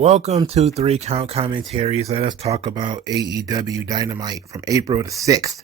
Welcome to 3 Count Commentaries. Let us talk about AEW Dynamite from April the 6th,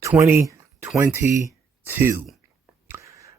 2022.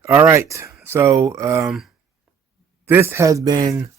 All right, so this has been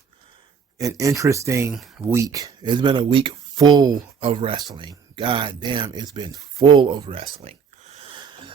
an interesting week. It's been a week full of wrestling. God damn, it's been full of wrestling.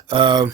But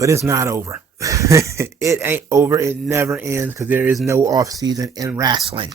it's not over. It ain't over. It never ends because there is no off season in wrestling.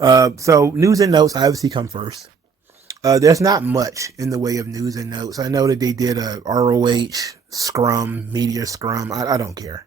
So news and notes obviously come first. There's not much in the way of news and notes. I know that they did a ROH scrum, media scrum. I don't care.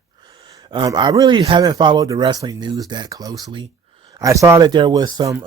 I really haven't followed the wrestling news that closely. I saw that there was some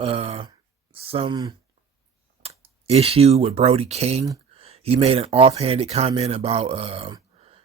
issue with Brody King. He made an offhanded comment about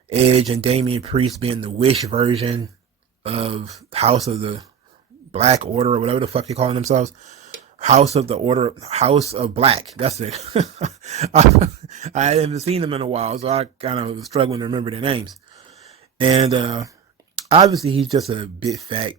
Edge and Damian Priest being the Wish version of House of the Black Order or whatever the fuck they calling themselves. House of Black. That's it. I haven't seen them in a while, so I kind of was struggling to remember their names. And obviously he's just a bit fat,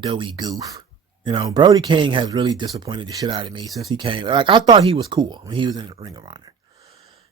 doughy goof. You know, Brody King has really disappointed the shit out of me since he came. Like, I thought he was cool when he was in the Ring of Honor.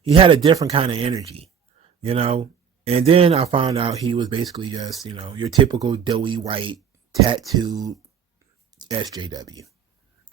He had a different kind of energy, you know. And then I found out he was basically just, you know, your typical doughy white tattooed SJW.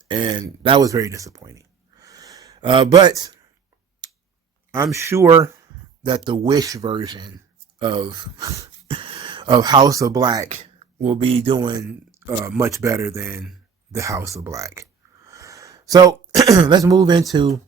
And that was very disappointing. But I'm sure that the Wish version of House of Black will be doing much better than the House of Black. So let's move into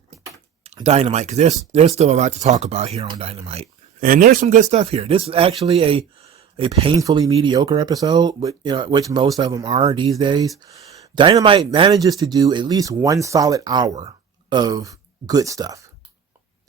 Dynamite, because there's still a lot to talk about here on Dynamite. And there's some good stuff here. This is actually a painfully mediocre episode, but you know, which most of them are these days. Dynamite manages to do at least one solid hour of good stuff.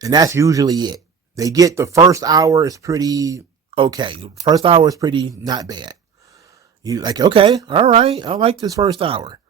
And that's usually it. They get the first hour is pretty okay. First hour is pretty not bad. You like, okay, all right, I like this first hour.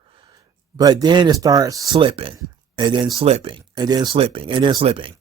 But then it starts slipping, and then slipping, and then slipping, and then slipping.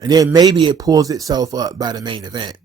And then maybe it pulls itself up by the main event.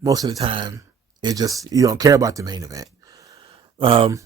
Most of the time, it just, you don't care about the main event. But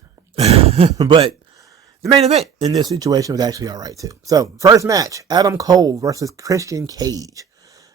the main event in this situation was actually all right, too. So, first match, Adam Cole versus Christian Cage.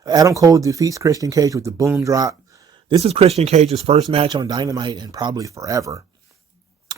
Adam Cole defeats Christian Cage with the boom drop. This is Christian Cage's first match on Dynamite in probably forever.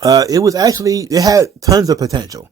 It had tons of potential.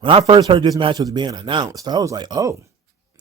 When I first heard this match was being announced, I was like, oh,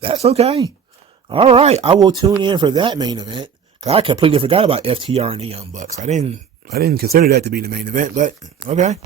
that's okay. All right, I will tune in for that main event. Cause I completely forgot about FTR and the Young Bucks. I didn't consider that to be the main event, but okay.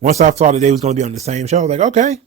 Once I saw that they was going to be on the same show, I was like, okay.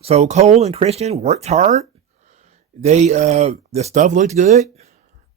So Cole and Christian worked hard. The stuff looked good.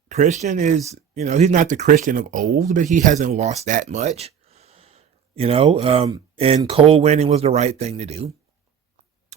Christian is, you know, he's not the Christian of old, but he hasn't lost that much. You know, and Cole winning was the right thing to do.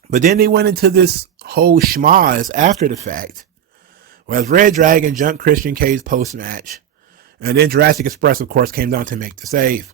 But then they went into this whole schmaz after the fact. Whereas Red Dragon jumped Christian Cage post-match. And then Jurassic Express, of course, came down to make the save.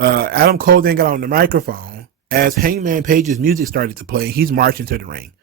Adam Cole then got on the microphone as Hangman Page's music started to play. He's marching to the ring.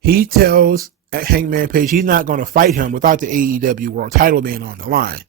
He tells Hangman Page he's not going to fight him without the AEW World title being on the line.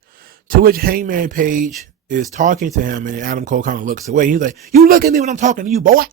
To which Hangman Page is talking to him, and Adam Cole kind of looks away. He's like, you look at me when I'm talking to you, boy.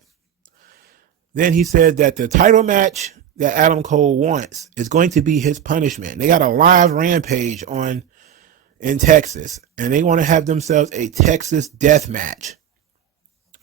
Then he said that the title match that Adam Cole wants is going to be his punishment. They got a live Rampage in Texas, and they want to have themselves a Texas death match.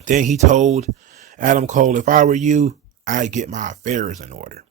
Then he told Adam Cole, if I were you, I'd get my affairs in order.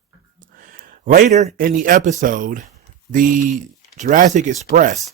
Later in the episode, the Jurassic Express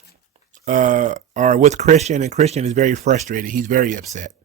are with Christian, and Christian is very frustrated. He's very upset.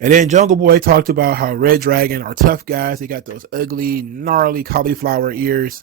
And then Jungle Boy talked about how Red Dragon are tough guys. They got those ugly, gnarly cauliflower ears.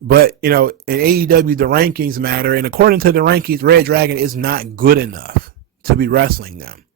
But, you know, in AEW, the rankings matter. And according to the rankings, Red Dragon is not good enough to be wrestling them.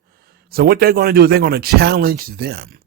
So what they're going to do is they're going to challenge them.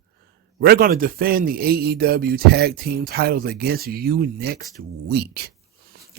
We're going to defend the AEW tag team titles against you next week.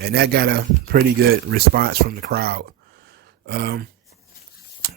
And that got a pretty good response from the crowd.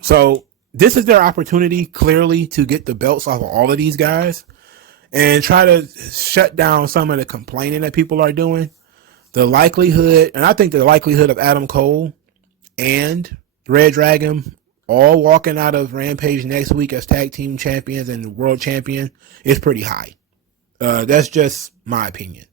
So this is their opportunity, clearly, to get the belts off of all of these guys and try to shut down some of the complaining that people are doing. The likelihood, and I think the likelihood of Adam Cole and Red Dragon all walking out of Rampage next week as tag team champions and world champion is pretty high. That's just my opinion.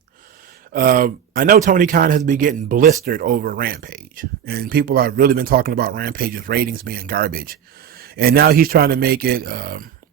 I know Tony Khan has been getting blistered over Rampage, and people have really been talking about Rampage's ratings being garbage. And now he's trying to make it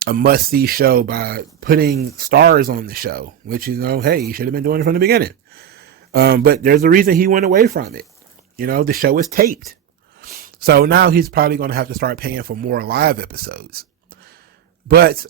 a must-see show by putting stars on the show, which, hey, he should have been doing it from the beginning. But there's a reason he went away from it. The show is taped. So now he's probably going to have to start paying for more live episodes. But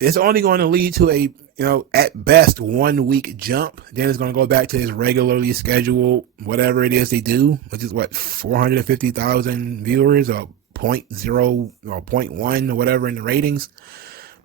it's only going to lead to a, at best 1 week jump. Then it's going to go back to his regularly scheduled, whatever it is they do, which is 450,000 viewers or 0.0 or 0.1 or whatever in the ratings.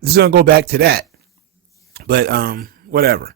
This is going to go back to that. But whatever.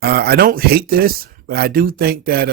I don't hate this, but I do think that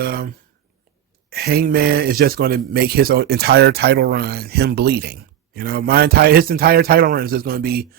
Hangman is just going to make his entire title run him bleeding. His entire title run is just going to be,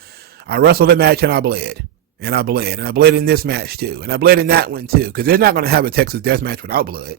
I wrestled a match and I bled. And I bled. And I bled in this match too. And I bled in that one too. Because they're not going to have a Texas death match without blood.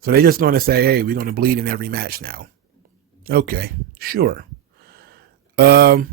So they're just going to say, hey, we're going to bleed in every match now. Okay, sure. So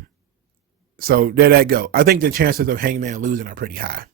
there that go. I think the chances of Hangman losing are pretty high.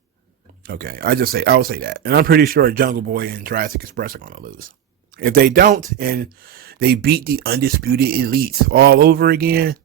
Okay, I'll say that. And I'm pretty sure Jungle Boy and Jurassic Express are going to lose. If they don't, and they beat the Undisputed Elites all over again,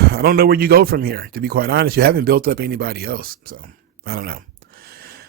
I don't know where you go from here. To be quite honest, you haven't built up anybody else. So, I don't know.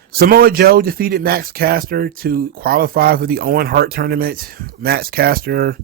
Samoa Joe defeated Max Caster to qualify for the Owen Hart tournament. Max Caster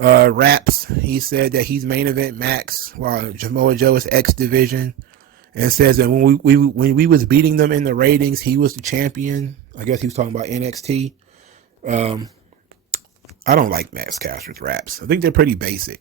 raps. He said that he's main event Max, while Samoa Joe is X division. And says that when we was beating them in the ratings, he was the champion. I guess he was talking about NXT. I don't like Max Caster's raps. I think they're pretty basic,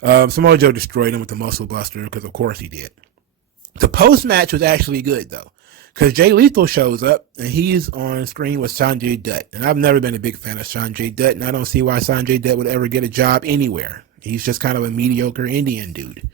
Samoa Joe destroyed him with the Muscle Buster because, of course, he did. The post-match was actually good, though, because Jay Lethal shows up, and he's on screen with Sanjay Dutt. And I've never been a big fan of Sanjay Dutt, and I don't see why Sanjay Dutt would ever get a job anywhere. He's just kind of a mediocre Indian dude.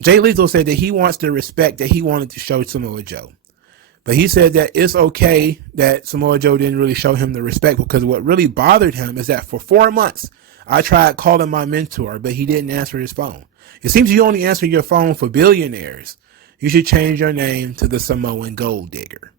Jay Lethal said that he wants the respect that he wanted to show Samoa Joe. But he said that it's okay that Samoa Joe didn't really show him the respect, because what really bothered him is that for 4 months, I tried calling my mentor, but he didn't answer his phone. It seems you only answer your phone for billionaires. You should change your name to the Samoan Gold Digger.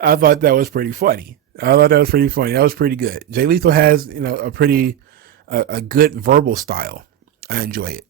I thought that was pretty funny. That was pretty good. Jay Lethal has, a good verbal style. I enjoy it.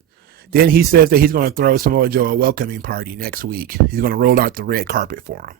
Then he says that he's going to throw Samoa Joe a welcoming party next week. He's going to roll out the red carpet for him.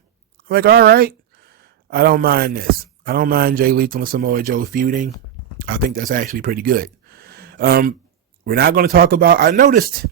I'm like, all right. I don't mind this. I don't mind Jay Lethal and Samoa Joe feuding. I think that's actually pretty good. We're not going to talk about, I noticed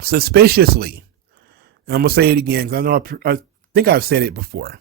suspiciously, and I'm going to say it again because I think I've said it before,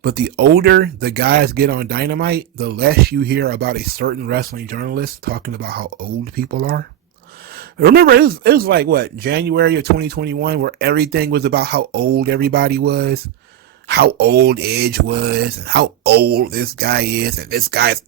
but the older the guys get on Dynamite, the less you hear about a certain wrestling journalist talking about how old people are. Remember, it was like, January of 2021, where everything was about how old everybody was, how old Edge was, and how old this guy is, and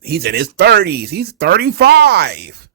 he's in his 30s, he's 35.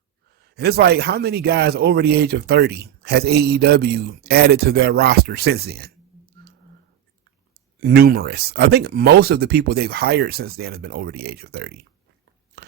And it's like, how many guys over the age of 30 has AEW added to their roster since then? Numerous. I think most of the people they've hired since then have been over the age of 30. I'm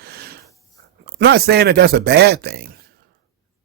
not saying that that's a bad thing.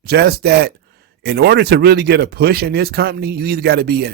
Just that in order to really get a push in this company, you either got to be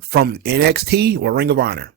from NXT or Ring of Honor.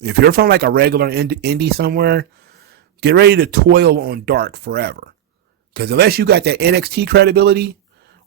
If you're from like a regular indie somewhere, get ready to toil on dark forever. Because unless you got that NXT credibility,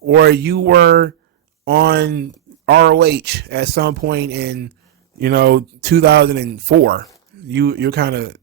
or you were on ROH at some point in 2004, you're kind of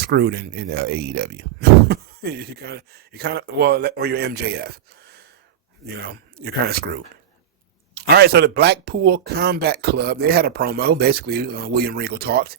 screwed in AEW. you kind of or your MJF. You're kind of screwed. All right, so the Blackpool Combat Club, they had a promo. Basically, William Regal talked.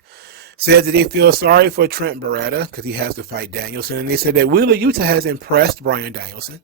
Said that they feel sorry for Trent Beretta because he has to fight Danielson. And they said that Wheeler Yuta has impressed Bryan Danielson.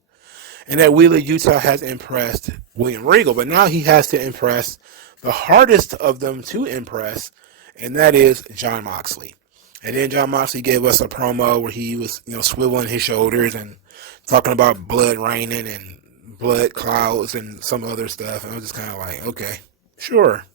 And that Wheeler Yuta has impressed William Regal. But now he has to impress the hardest of them to impress, and that is Jon Moxley. And then Jon Moxley gave us a promo where he was, swiveling his shoulders and talking about blood raining and blood clouds and some other stuff. And I was just kind of like, okay, sure.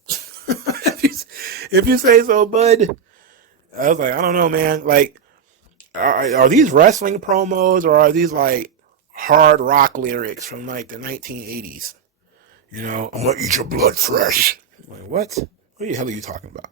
if you say so, bud. I was like, I don't know, man. Like, are these wrestling promos or are these like hard rock lyrics from like the 1980s? You know, I'm gonna eat your blood fresh. Like, what? What the hell are you talking about?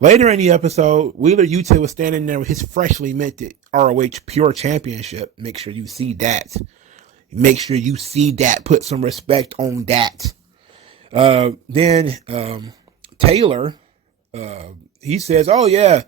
Later in the episode, Wheeler Yuta was standing there with his freshly minted ROH Pure Championship. Make sure you see that. Make sure you see that. Put some respect on that. Then Taylor, he says, "Oh yeah,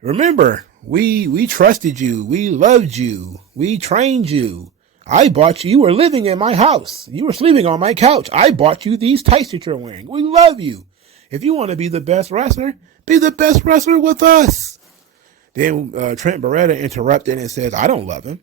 remember we trusted you, we loved you, we trained you. I bought you. You were living in my house. You were sleeping on my couch. I bought you these tights that you're wearing. We love you. If you want to be the best wrestler, be the best wrestler with us." Then Trent Beretta interrupted and says, "I don't love him."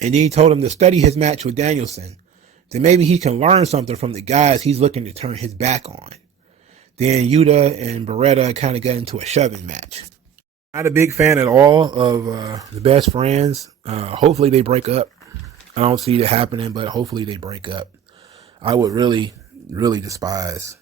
And then he told him to study his match with Danielson. Then maybe he can learn something from the guys he's looking to turn his back on. Then Yuta and Beretta kind of got into a shoving match. Not a big fan at all of the best friends. Hopefully they break up. I don't see it happening, but hopefully they break up. I would really, really despise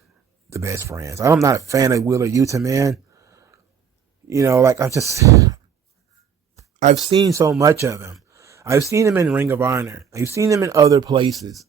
the best friends. I'm not a fan of Wheeler Yuta, man. You know, like I've seen so much of him. I've seen him in Ring of Honor. I've seen him in other places.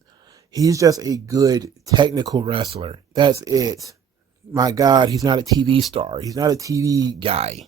He's just a good technical wrestler. That's it. My God, he's not a TV star. He's not a TV guy.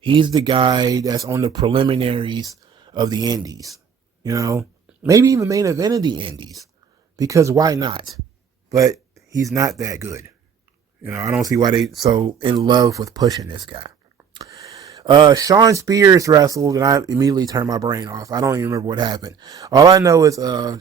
He's the guy that's on the preliminaries of the indies. You know, maybe even main event of the indies, because why not? But he's not that good. You know, I don't see why they so in love with pushing this guy. Shawn Spears wrestled, and I immediately turned my brain off. I don't even remember what happened. All I know is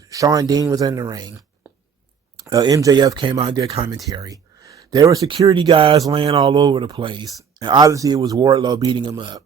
Shawn Dean was in the ring. MJF came out and did commentary. There were security guys laying all over the place, and obviously it was Wardlow beating him up.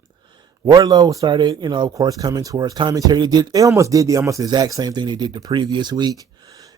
Wardlow started, you know, of course, coming towards commentary. They almost did the exact same thing they did the previous week.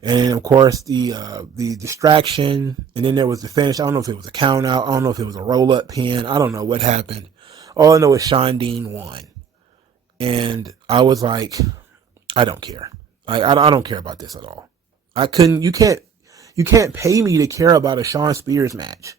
And of course, the distraction, and then there was the finish. I don't know if it was a count out. I don't know if it was a roll up pin. I don't know what happened. All I know is Shawn Dean won. And I was like, I don't care. I don't care about this at all. You can't pay me to care about a Shawn Spears match.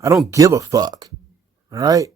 I don't give a fuck. All right.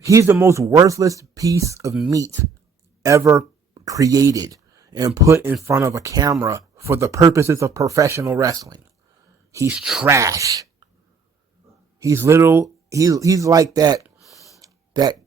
He's the most worthless piece of meat ever created and put in front of a camera for the purposes of professional wrestling. He's trash. He's like that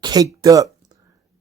caked up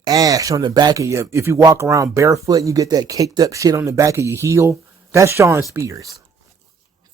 ash on the back of you. If you walk around barefoot and you get that caked up shit on the back of your heel, that's Shawn Spears.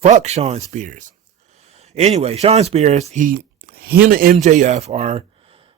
Fuck Shawn Spears. Anyway, Shawn Spears, him and MJF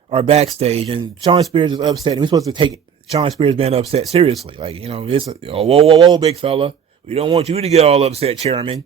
are backstage, and Shawn Spears is upset, and we're supposed to take Shawn Spears being upset seriously. Like, you know, it's whoa, big fella. We don't want you to get all upset, Chairman.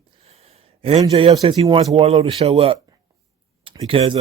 And MJF says he wants Wardlow to show up because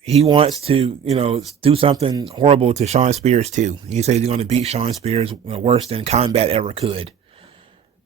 he wants to, you know, do something horrible to Shawn Spears too. He says he's going to beat Shawn Spears worse than Combat ever could.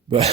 But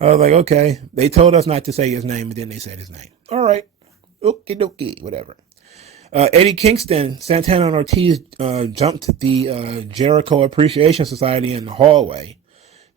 I was like, okay. They told us not to say his name, and then they said his name. All right. Okie dokie, whatever. Eddie Kingston, Santana, and Ortiz jumped the Jericho Appreciation Society in the hallway.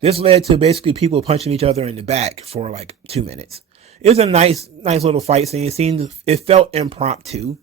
This led to basically people punching each other in the back for like 2 minutes. It was a nice little fight scene. It felt impromptu.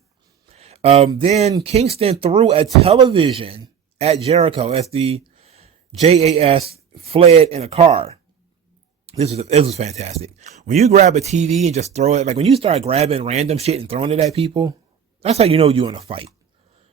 Then Kingston threw a television at Jericho as the JAS fled in a car. This was fantastic. When you grab a TV and just throw it, like when you start grabbing random shit and throwing it at people, that's how you know you're in a fight.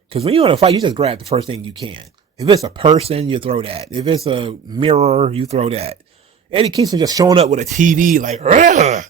Because when you're in a fight, you just grab the first thing you can. If it's a person, you throw that. If it's a mirror, you throw that. Eddie Kingston just showing up with a TV like, ugh!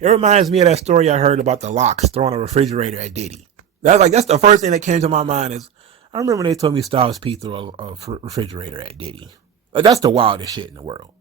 It reminds me of that story I heard about the Locks throwing a refrigerator at Diddy. That's the first thing that came to my mind is, I remember they told me Styles P threw a refrigerator at Diddy. Like, that's the wildest shit in the world.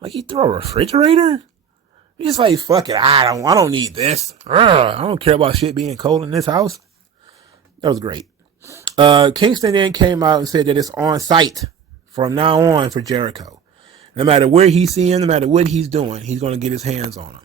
Like, he threw a refrigerator? He's just like, fuck it, I don't need this. I don't care about shit being cold in this house. That was great. Kingston then came out and said that it's on site from now on for Jericho. No matter where he's seeing, no matter what he's doing, he's going to get his hands on him.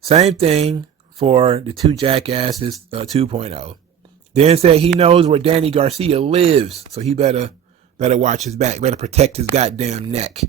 Same thing for the two jackasses 2.0. Then said he knows where Danny Garcia lives, so he better watch his back, better protect his goddamn neck.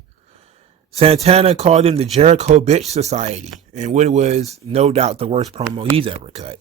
Santana called him the Jericho Bitch Society, and what was no doubt the worst promo he's ever cut,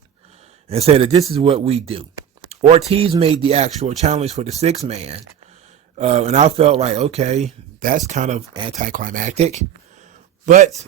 and said that this is what we do. Ortiz made the actual challenge for the 6-man. And I felt like, okay, that's kind of anticlimactic. But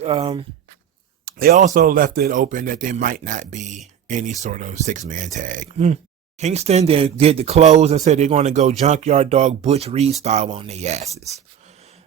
they also left it open that there might not be any sort of 6-man tag. Kingston then did the close and said they're going to go junkyard dog Butch Reed style on their asses.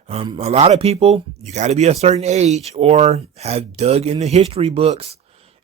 A lot of people, you got to be a certain age or have dug in the history books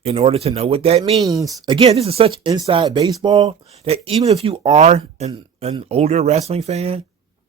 in order to know what that means. Again, this is such inside baseball that even if you are an older wrestling fan,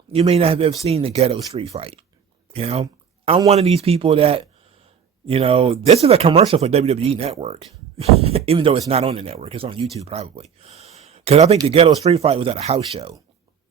you may not have ever seen the Ghetto Street Fight. You know, I'm one of these people that, you know, this is a commercial for WWE Network, even though it's not on the network. It's on YouTube probably. Because I think the Ghetto Street Fight was at a house show.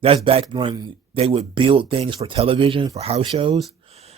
That's back when they would build things for television, for house shows.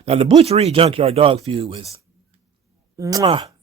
Now, the Butchery Junkyard Dog feud was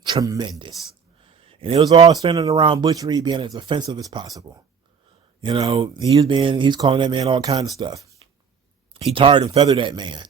tremendous. And it was all centered around Butchery being as offensive as possible. You know, he's calling that man all kind of stuff. He tarred and feathered that man.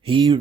He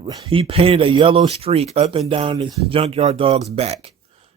painted a yellow streak up and down the Junkyard Dog's back.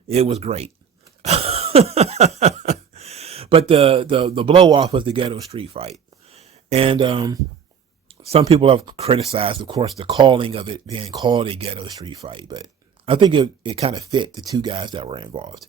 It was great. But the blow off was the Ghetto Street Fight. And some people have criticized, of course, the calling of it being called a Ghetto Street Fight. But I think it kind of fit the two guys that were involved.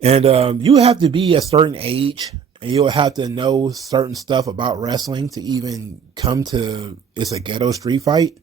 And you have to be a certain age and you'll have to know certain stuff about wrestling to even come to it's a Ghetto Street Fight.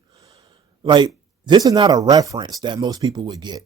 Like, this is not a reference that most people would get.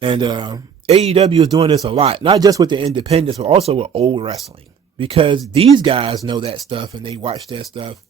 And AEW is doing this a lot, not just with the independents, but also with old wrestling. Because these guys know that stuff and they watch that stuff.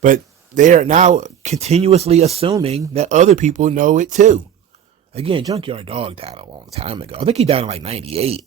But they are now continuously assuming that other people know it too. Again, Junkyard Dog died a long time ago. I think he died in like 98.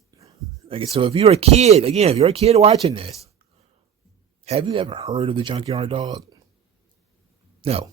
Okay, so if you're a kid, again, if you're a kid watching this, have you ever heard of the Junkyard Dog? No,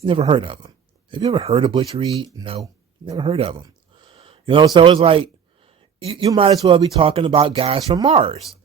you never heard of him. Have you ever heard of Butchery? No, never heard of him. You know, so it's like, you might as well be talking about guys from Mars.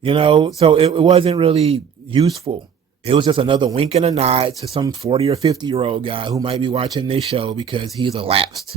You know, so it wasn't really useful. It was just another wink and a nod to some 40 or 50-year-old guy who might be watching this show because he's a lapsed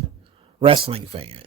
wrestling fan.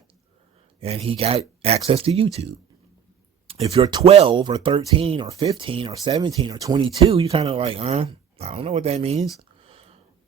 And he got access to YouTube. If you're 12 or 13 or 15 or 17 or 22, you're kind of like, I don't know what that means.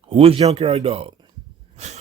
Who is Junkyard Dog?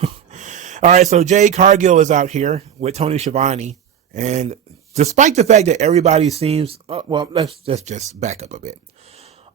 All right, so Jade Cargill is out here with Tony Schiavone. And despite the fact that everybody seems, well, let's just back up a bit.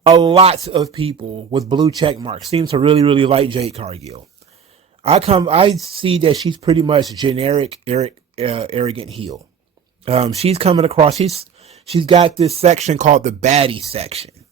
A lot of people with blue check marks seem to really, really like Jade Cargill. I see that she's pretty much generic, arrogant heel. She's coming across, she's got this section called the baddie section.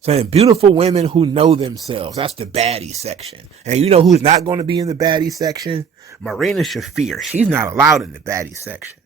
Saying beautiful women who know themselves. That's the baddie section. And you know who's not going to be in the baddie section? Marina Shafir. She's not allowed in the baddie section.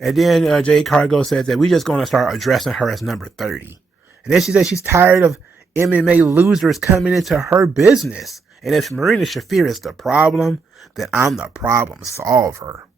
And then Jade Cargill says that we're just going to start addressing her as number 30. And then she says she's tired of MMA losers coming into her business. And if Marina Shafir is the problem, then I'm the problem solver.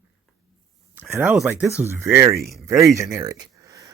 And I was like, this was very, very generic.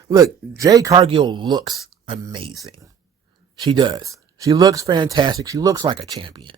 Look, Jade Cargill looks amazing. She does. She looks fantastic. She looks like a champion.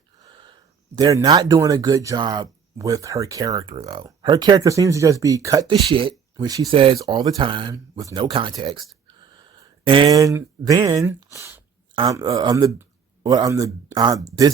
They're not doing a good job with her character, though. Her character seems to just be cut the shit, which she says all the time with no context. And then this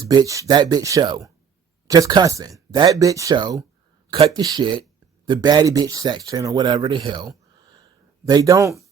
bitch, that bitch show, just cussing. That bitch show, cut the shit, the baddie bitch section or whatever the hell. They don't,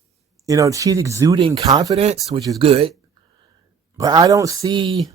you know, she's exuding confidence, which is good, but I don't see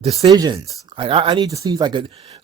decisions. I need to see like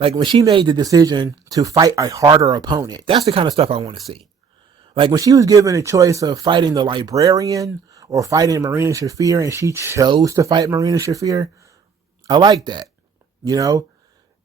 when she made the decision to fight a harder opponent. That's the kind of stuff I want to see. Like when she was given a choice of fighting the librarian or fighting Marina Shafir and she chose to fight Marina Shafir, I like that, you know?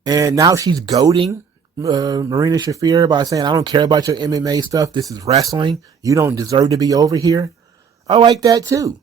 And now she's goading Marina Shafir by saying, I don't care about your MMA stuff. This is wrestling. You don't deserve to be over here. I like that too.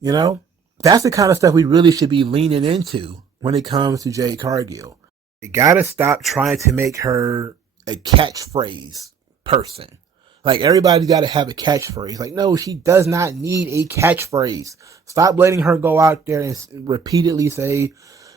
You know, that's the kind of stuff we really should be leaning into when it comes to Jade Cargill. You gotta stop trying to make her a catchphrase person. Like, everybody's got to have a catchphrase. Like, no, she does not need a catchphrase. Stop letting her go out there and repeatedly say,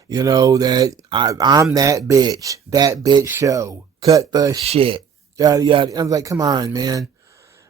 you know, that I'm that bitch show, cut the shit, yada, yada. I was like, come on, man.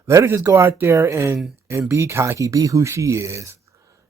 Let her just go out there and be cocky, be who she is,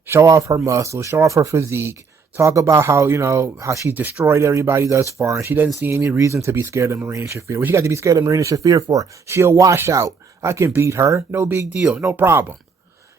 show off her muscles, show off her physique, talk about how, how she's destroyed everybody thus far, and she doesn't see any reason to be scared of Marina Shafir. What she got to be scared of Marina Shafir for? She'll wash out. I can beat her. No big deal. No problem.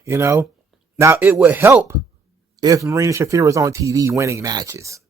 Now, it would help if Marina Shafir was on TV winning matches.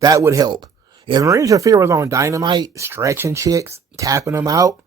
That would help. If Marina Shafir was on Dynamite, stretching chicks, tapping them out,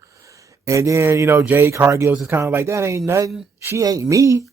and then, Jade Cargill's is kind of like, that ain't nothing. She ain't me.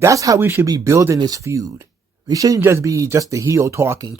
That's how we should be building this feud. We shouldn't just be just the heel talking.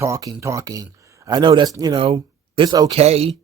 I know that's, it's okay,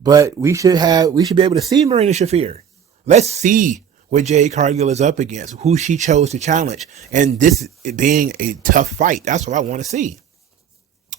but we should be able to see Marina Shafir. Let's see what Jade Cargill is up against, who she chose to challenge, and this being a tough fight. That's what I want to see.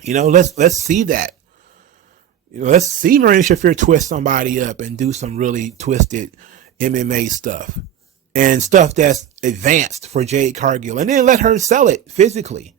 Let's see that. Let's see Marina Shafir twist somebody up and do some really twisted MMA stuff and stuff that's advanced for Jade Cargill, and then let her sell it physically.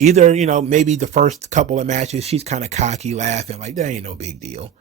Either, maybe the first couple of matches, she's kind of cocky, laughing like, that ain't no big deal.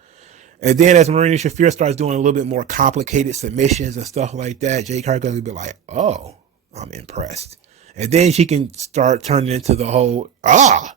And then as Marina Shafir starts doing a little bit more complicated submissions and stuff like that, Jade Cargill will be like, oh, I'm impressed. And then she can start turning into the whole, how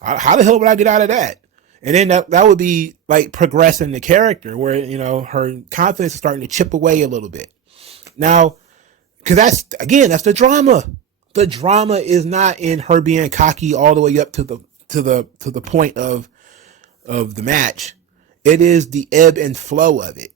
the hell would I get out of that? And then that would be like progressing the character where, her confidence is starting to chip away a little bit. Now, because that's the drama. The drama is not in her being cocky all the way up to the point of the match. It is the ebb and flow of it.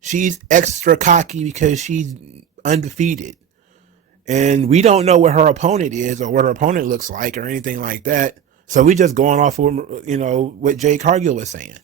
She's extra cocky because she's undefeated. And we don't know what her opponent is or what her opponent looks like or anything like that. So we just going off of, what Jade Cargill is saying.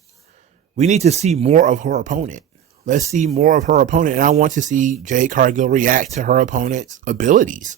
We need to see more of her opponent. Let's see more of her opponent. And I want to see Jade Cargill react to her opponent's abilities.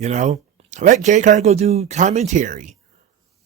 Let Jade Cargill do commentary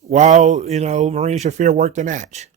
while, Marina Shafir work the match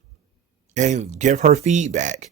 and give her feedback.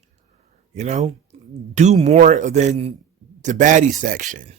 Do more than the baddie section.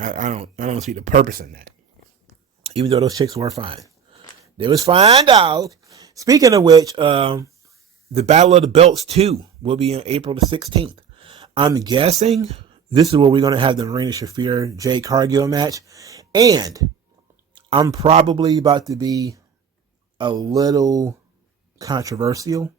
I don't see the purpose in that. Even though those chicks were fine. They was fine, dog. Speaking of which, the Battle of the Belts 2 will be on April the 16th. I'm guessing this is where we're going to have the Marina Shafir Jade Cargill match. And I'm probably about to be a little controversial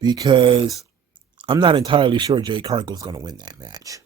because I'm not entirely sure Jade Cargill is going to win that match.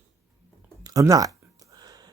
I'm not.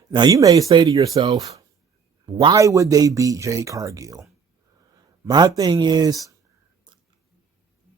Now, you may say to yourself, why would they beat Jade Cargill? My thing is,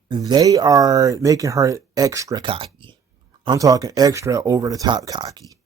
they are making her extra cocky. I'm talking extra over the top cocky.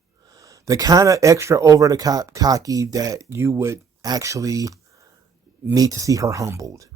The kind of extra over the top cocky that you would actually need to see her humbled.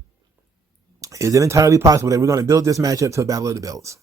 Is it entirely possible that we're going to build this match up to a Battle of the Belts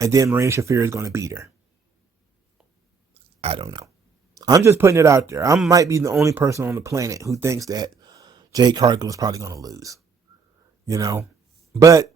and then Marina Shafir is going to beat her? I don't know. I'm just putting it out there. I might be the only person on the planet who thinks that Jade Cargill is probably going to lose. But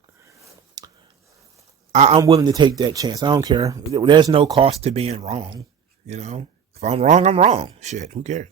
I'm willing to take that chance. I don't care. There's no cost to being wrong. If I'm wrong, I'm wrong. Shit, who cares?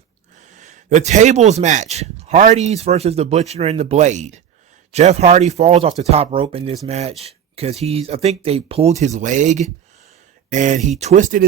The tables match. Hardys versus the Butcher and the Blade. Jeff Hardy falls off the top rope in this match because I think they pulled his leg and he twisted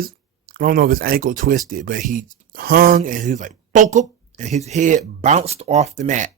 I don't know if his ankle twisted, but he hung and he was like, poke up, and his head bounced off the mat.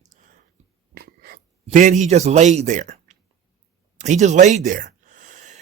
Then he just laid there.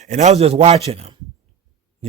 And I was just watching him.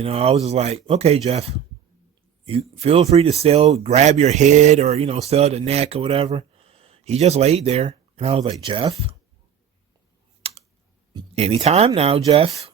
I was just like, okay, Jeff, you feel free to grab your head or, sell the neck or whatever. He just laid there. And I was like, Jeff, anytime now, Jeff,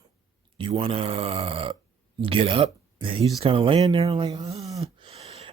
you want to get up? And he's just kind of laying there. I'm like,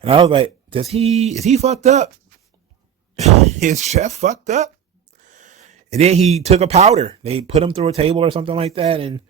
And I was like, is he fucked up? Is Jeff fucked up? And then he took a powder. They put him through a table or something like that. And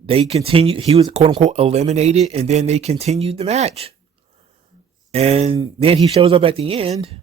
they continued. He was quote unquote eliminated. And then they continued the match. And then he shows up at the end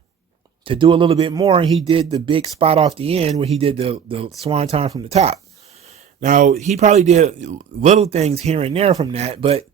to do a little bit more. And he did the big spot off the end where he did the swanton from the top. Now, he probably did little things here and there from that, but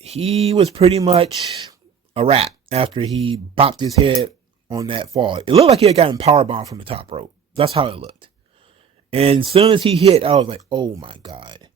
he was pretty much a wrap after he bopped his head on that fall. It looked like he had gotten powerbombed from the top rope. That's how it looked. And as soon as he hit, I was like, oh my God.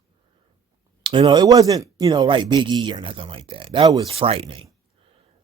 It wasn't, like Big E or nothing like that. That was frightening.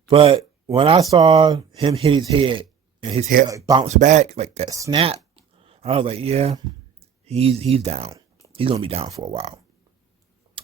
But when I saw him hit his head and his head like bounce back, like that snap, I was like, yeah, he's down. He's gonna be down for a while.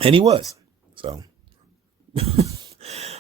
And he was. So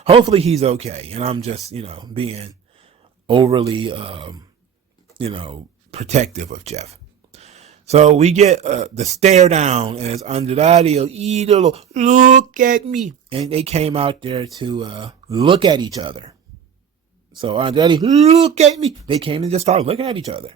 hopefully he's okay. And I'm just, being overly protective of Jeff. So we get the stare down as Andrade Idolo, look at me. And they came out there to look at each other. So Andrade, look at me. They came and just started looking at each other.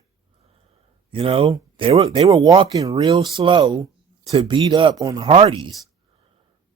They were walking real slow to beat up on the Hardys.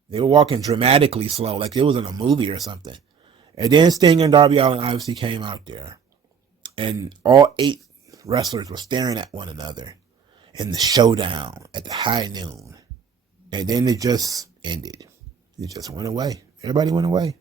They were walking dramatically slow, like it was in a movie or something. And then Sting and Darby Allin obviously came out there. And all 8 wrestlers were staring at one another in the showdown at the high noon. And then it just ended. It just went away. Everybody went away.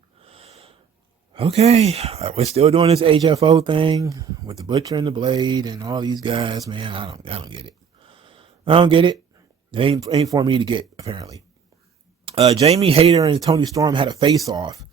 Okay, we're still doing this HFO thing with the Butcher and the Blade and all these guys, man. I don't get it. I don't get it. It ain't for me to get, apparently. Jamie Hayter and Tony Storm had a face-off.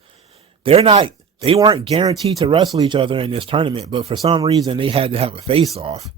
They weren't guaranteed to wrestle each other in this tournament, but for some reason they had to have a face-off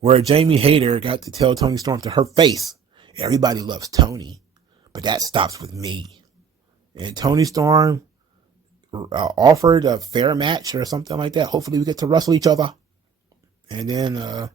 where Jamie Hayter got to tell Tony Storm to her face, everybody loves Tony, but that stops with me. And Tony Storm offered a fair match or something like that. Hopefully we get to wrestle each other. And then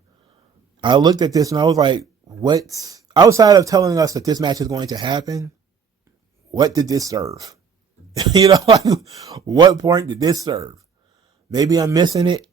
I looked at this and I was like, what's outside of telling us that this match is going to happen? What did this serve? What point did this serve? Maybe I'm missing it.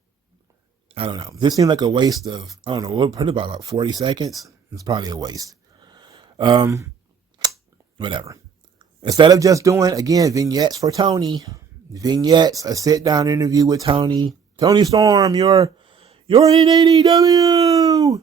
I don't know. This seemed like a waste of, I don't know, we'll put about 40 seconds. It's probably a waste. Whatever. Instead of just doing, again, vignettes for Tony, a sit-down interview with Tony. Tony Storm, you're in AEW.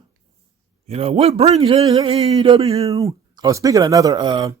What brings you to AEW? Oh, speaking of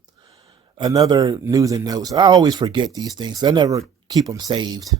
another news and notes, I always forget these things. I never keep them saved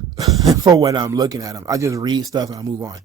for when I'm looking at them. I just read stuff and I move on.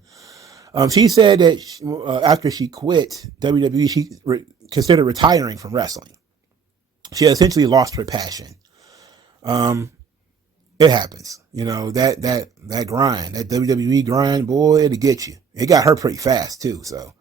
She said that after she quit WWE, she considered retiring from wrestling. She essentially lost her passion. It happens. That grind, that WWE grind, boy, it'll get you. It got her pretty fast too. So,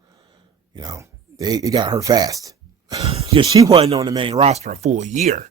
it got her fast. Because she wasn't on the main roster a full year.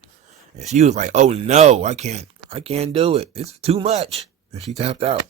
And she was like, oh no, I can't do it. It's too much. And she tapped out.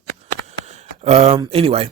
Anyway,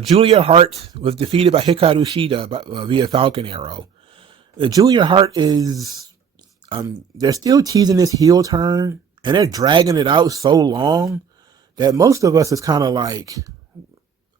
Julia Hart was defeated by Hikaru Shida via Falcon Arrow. Julia Hart is, they're still teasing this heel turn and they're dragging it out so long that most of us is kind of like,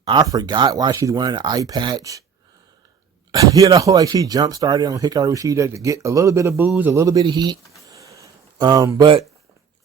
I forgot why she's wearing an eye patch. Like she jump started on Hikaru Shida to get a little bit of booze, a little bit of heat. But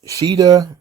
Shida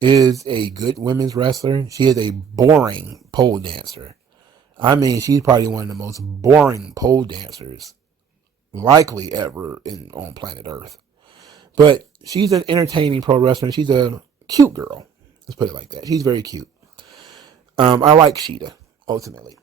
is a good women's wrestler. She is a boring pole dancer. I mean, she's probably one of the most boring pole dancers likely ever on planet Earth. But she's an entertaining pro wrestler. She's a cute girl. Let's put it like that. She's very cute. I like Shida, ultimately.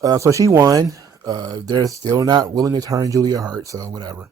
So she won. They're still not willing to turn Julia Hart, so whatever.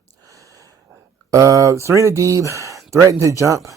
Serena Deeb threatened to jump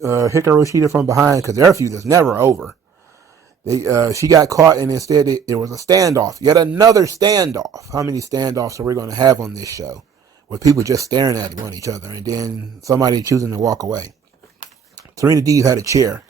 Hikaru Shida from behind because their feud is never over. She got caught and instead it was a standoff. Yet another standoff. How many standoffs are we going to have on this show? With people just staring at one each other and then somebody choosing to walk away. Serena Deeb had a chair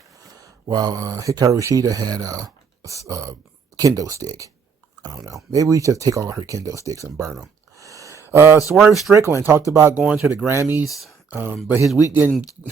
while Hikaru Shida had a kendo stick. I don't know. Maybe we should take all of her kendo sticks and burn them. Swerve Strickland talked about going to the Grammys, but his week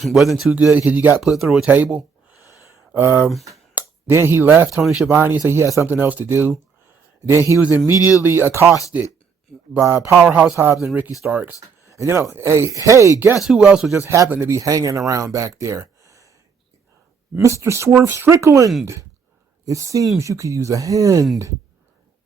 wasn't too good because he got put through a table. Then he left Tony Schiavone, said he had something else to do. Then he was immediately accosted by Powerhouse Hobbs and Ricky Starks. And hey, guess who else was just happened to be hanging around back there? Mr. Swerve Strickland. It seems you could use a hand,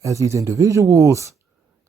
as these individuals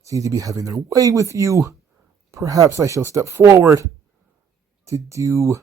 seem to be having their way with you. Perhaps I shall step forward to do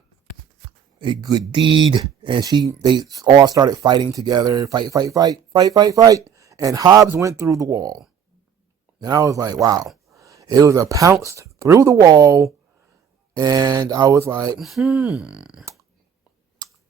a good deed. And they all started fighting together. Fight. And Hobbs went through the wall. And I was like, wow. It was a pounced through the wall And I was like,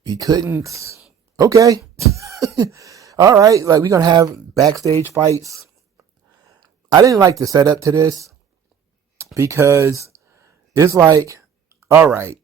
we couldn't. Okay. All right. Like, we're going to have backstage fights. I didn't like the setup to this because it's like, all right,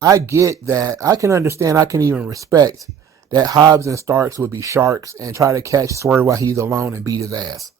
I get that. I can understand. I can even respect that Hobbs and Starks would be sharks and try to catch Swerve while he's alone and beat his ass.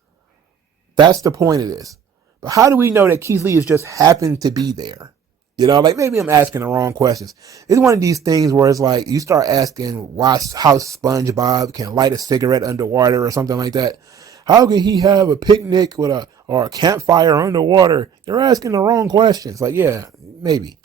That's the point of this. But how do we know that Keith Lee has just happened to be there? You know, like maybe I'm asking the wrong questions. It's one of these things where it's like you start asking how SpongeBob can light a cigarette underwater or something like that. How can he have a picnic with a campfire underwater? You're asking the wrong questions. Like, yeah, maybe.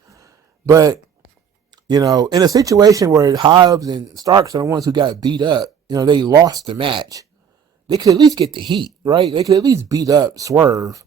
But, you know, in a situation where Hobbs and Starks are the ones who got beat up, you know, they lost the match. They could at least get the heat, right? They could at least beat up Swerve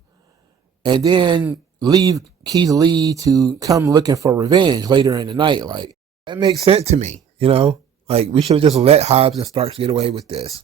and then leave Keith Lee to come looking for revenge later in the night. Like, that makes sense to me, you know? Like, we should have just let Hobbs and Starks get away with this.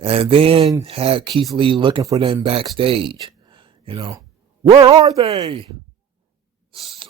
And then have Keith Lee looking for them backstage, you know? Where are they?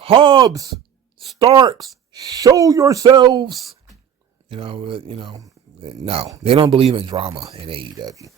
Hobbs, Starks, show yourselves. No, they don't believe in drama in AEW.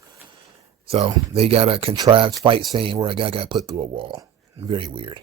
So they got a contrived fight scene where a guy got put through a wall. Very weird.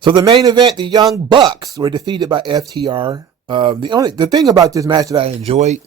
So the main event, the Young Bucks were defeated by FTR. The thing about this match that I enjoyed,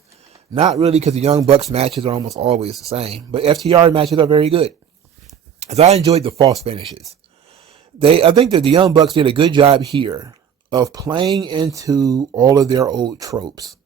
not really because the Young Bucks matches are almost always the same, but FTR matches are very good. As I enjoyed the false finishes. I think that the Young Bucks did a good job here of playing into all of their old tropes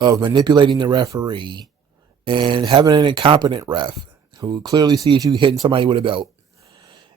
of manipulating the referee and having an incompetent ref who clearly sees you hitting somebody with a belt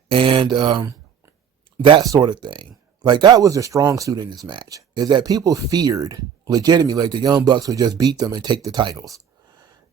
and that sort of thing. Like, that was a strong suit in this match, is that people feared legitimately like the Young Bucks would just beat them and take the titles.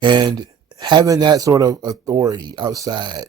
And having that sort of authority outside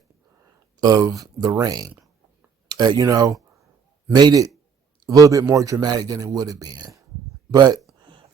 of the ring, made it a little bit more dramatic than it would have been. But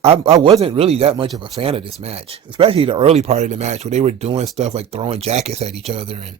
I wasn't really that much of a fan of this match, especially the early part of the match where they were doing stuff like throwing jackets at each other. And,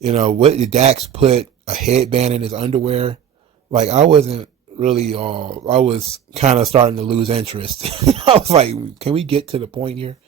what did Dax put a headband in his underwear? Like, I wasn't really I was kind of starting to lose interest. I was like, can we get to the point here?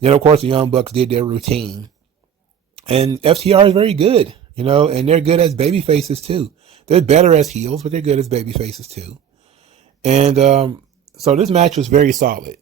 Then, of course, the Young Bucks did their routine. And FTR is very good, and they're good as baby faces too. They're better as heels, but they're good as baby faces too. And so this match was very solid.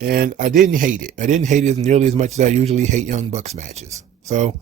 And I didn't hate it. I didn't hate it nearly as much as I usually hate Young Bucks matches. So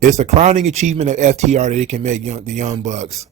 it's a crowning achievement of FTR that it can make the Young Bucks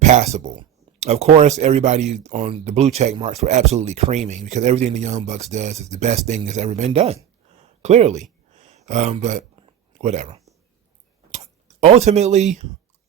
passable. Of course, everybody on the blue check marks were absolutely creaming because everything the Young Bucks does is the best thing that's ever been done. Clearly. But whatever. Ultimately,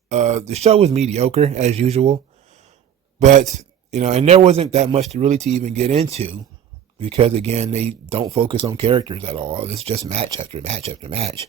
the show was mediocre as usual. But, and there wasn't that much to even get into because, again, they don't focus on characters at all. It's just match after match after match.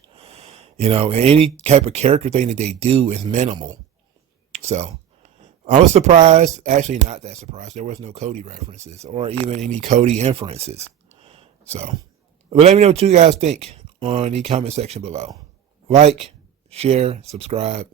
And any type of character thing that they do is minimal. So I was surprised, actually not that surprised. There was no Cody references or even any Cody inferences. So, but let me know what you guys think on the comment section below. Like, share, subscribe,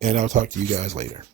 and I'll talk to you guys later.